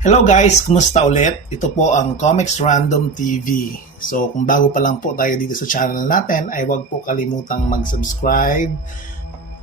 Hello guys, kumusta ulit? Ito po ang Comics Random TV. So kung bago pa lang po tayo dito sa channel natin, ay huwag po kalimutang mag-subscribe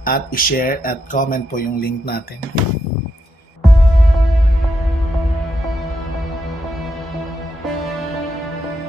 at i-share at comment po yung link natin.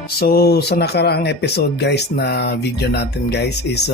So sa nakaraang episode guys na video natin guys is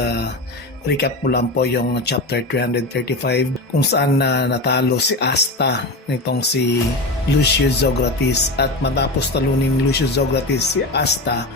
recap mo lang po yung chapter 335 kung saan na natalo si Asta nitong si Lucius Zografis, at matapos talunin ni Lucius Zografis si Asta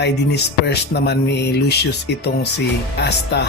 ay dinisperse naman ni Lucius itong si Asta,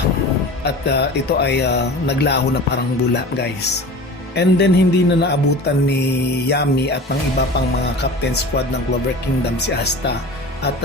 at ito ay naglaho na parang bula guys. And then hindi na naabutan ni Yami at ng iba pang mga captain squad ng Clover Kingdom si Asta, at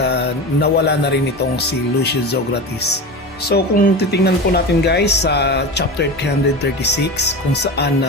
nawala na rin itong si Lucius Zografis. So kung titingnan po natin guys sa chapter 336 kung saan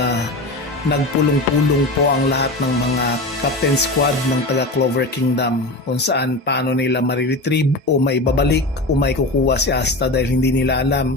nagpulong-pulong po ang lahat ng mga captain squad ng taga Clover Kingdom, kung saan paano nila mariretrieve o may babalik o may kukuha si Asta dahil hindi nila alam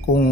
kung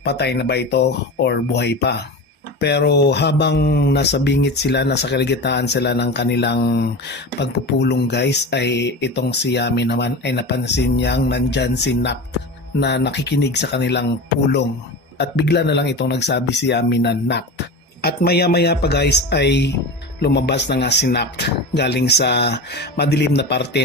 patay na ba ito or buhay pa. Pero habang nasa bingit sila, nasa kaligtaan sila ng kanilang pagpupulong guys, ay itong si Yami naman ay napansin niyang nandyan si Nact na nakikinig sa kanilang pulong, at bigla na lang itong nagsabi si Yami na Nact. At maya-maya pa guys ay lumabas na nga si Nact galing sa madilim na parte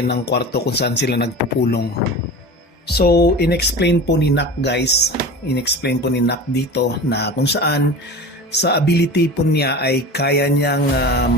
ng kwarto kung saan sila nagpupulong. So inexplain po ni Nact guys, dito na kung saan sa ability po niya ay kaya niyang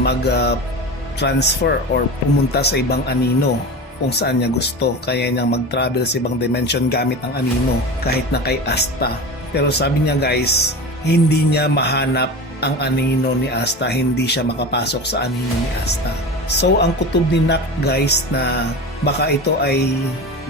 mag-transfer or pumunta sa ibang anino kung saan niya gusto. Kaya niyang mag-travel sa ibang dimension gamit ang anino kahit na kay Asta. Pero sabi niya guys, hindi niya mahanap ang anino ni Asta, hindi siya makapasok sa anino ni Asta. So ang kutob ni Nact guys na baka ito ay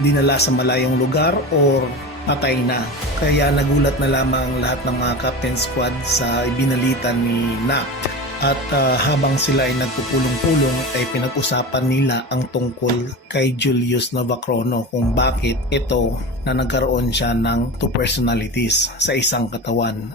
dinala sa malayong lugar or patay na. Kaya nagulat na lamang lahat ng mga captain squad sa ibinalita ni Nact. At habang sila ay nagpupulong-pulong ay pinag-usapan nila ang tungkol kay Julius Novacrono, kung bakit ito na nagkaroon siya ng two personalities sa isang katawan.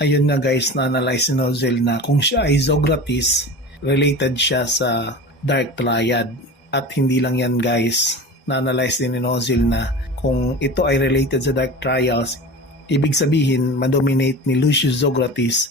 Ayun na guys, na-analyze ni Nozel na kung siya ay Zografis, related siya sa Dark Triad. At hindi lang yan guys, na-analyze din ni Nozel na kung ito ay related sa Dark Trials, ibig sabihin madominate ni Lucius Zografis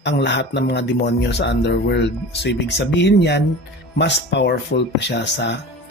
ang lahat ng mga demonyo sa Underworld. So ibig sabihin yan, mas powerful pa siya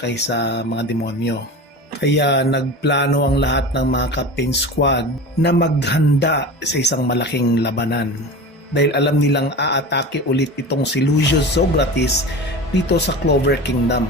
kaysa mga demonyo. Kaya nagplano ang lahat ng mga captain squad na maghanda sa isang malaking labanan. Dahil alam nilang aatake ulit itong si Lucius Zografis dito sa Clover Kingdom.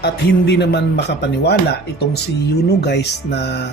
At hindi naman makapaniwala itong si Yuno guys na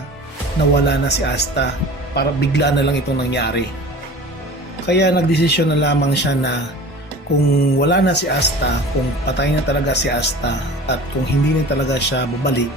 nawala na si Asta, para bigla na lang itong nangyari. Kaya nagdesisyon na lamang siya na kung wala na si Asta, kung patay na talaga si Asta at kung hindi na talaga siya babalik,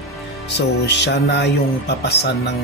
so siya na yung papasan ng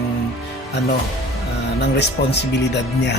ng responsibilidad niya.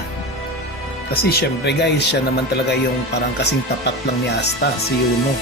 Kasi syempre guys, siya naman talaga yung parang kasing tapat lang ni Asta, si Yuno.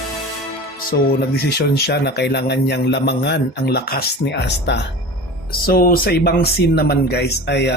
So nagdesisyon siya na kailangan niyang lamangan ang lakas ni Asta. So sa ibang scene naman guys ay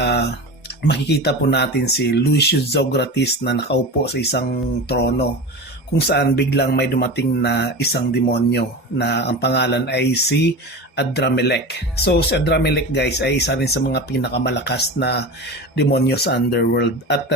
makikita po natin si Lucius Zografis na nakaupo sa isang trono, kung saan biglang may dumating na isang demonyo na ang pangalan ay si Adramelech. So si Adramelech guys ay isa rin sa mga pinakamalakas na demonyo sa Underworld. At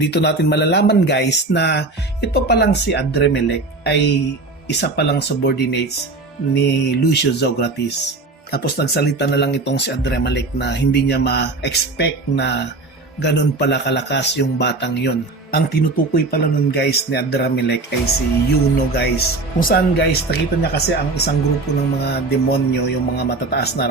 dito natin malalaman guys na ito palang si Adramelech ay isa palang subordinates ni Lucius Zografis. Tapos nagsalita na lang itong si Adramelech na hindi niya ma-expect na ganun pala kalakas yung batang yun. Ang tinutukoy pala nun guys ni Adramelech ay si Yuno guys. Kung saan guys, nakita niya kasi ang isang grupo ng mga demonyo, yung mga matataas na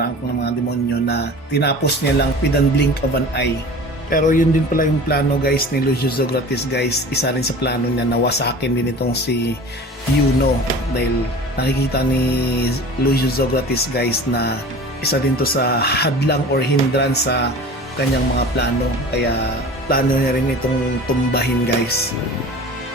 rank ng mga demonyo na tinapos niya lang with a blink of an eye. Pero yun din pala yung plano guys ni Lucius Zografis guys. Isa rin sa plano niya na wasakin din itong si Yuno, dahil nakikita ni Lucius Zografis guys na isa din to sa hadlang or hindrance sa kanyang mga plano. Kaya plano niya rin itong tumbahin guys.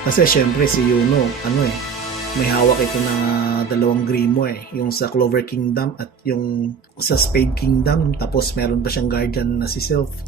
Kasi syempre si Yuno may hawak ito na dalawang grimo yung sa Clover Kingdom at yung sa Spade Kingdom, tapos meron pa siyang guardian na si Sylph.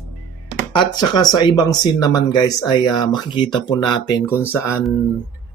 At saka sa ibang scene naman guys ay makikita po natin kung saan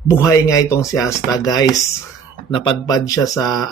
buhay nga itong si Asta guys. Napadpad siya sa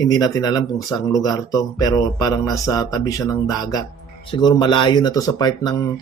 hindi natin alam kung saang lugar to, pero parang nasa tabi siya ng dagat. Siguro malayo na to sa part ng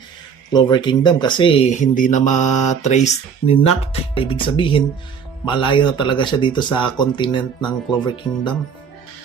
Clover Kingdom kasi hindi na ma-trace ni Nacht. Ibig sabihin, malayo na talaga siya dito sa continent ng Clover Kingdom.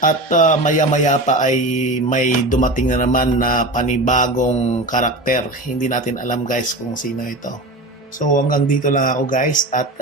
At maya-maya pa ay may dumating na naman na panibagong karakter. Hindi natin alam guys kung sino ito. So hanggang dito lang ako guys at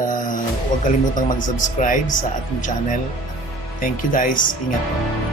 huwag kalimutang mag-subscribe sa ating channel. Thank you guys. Ingat po.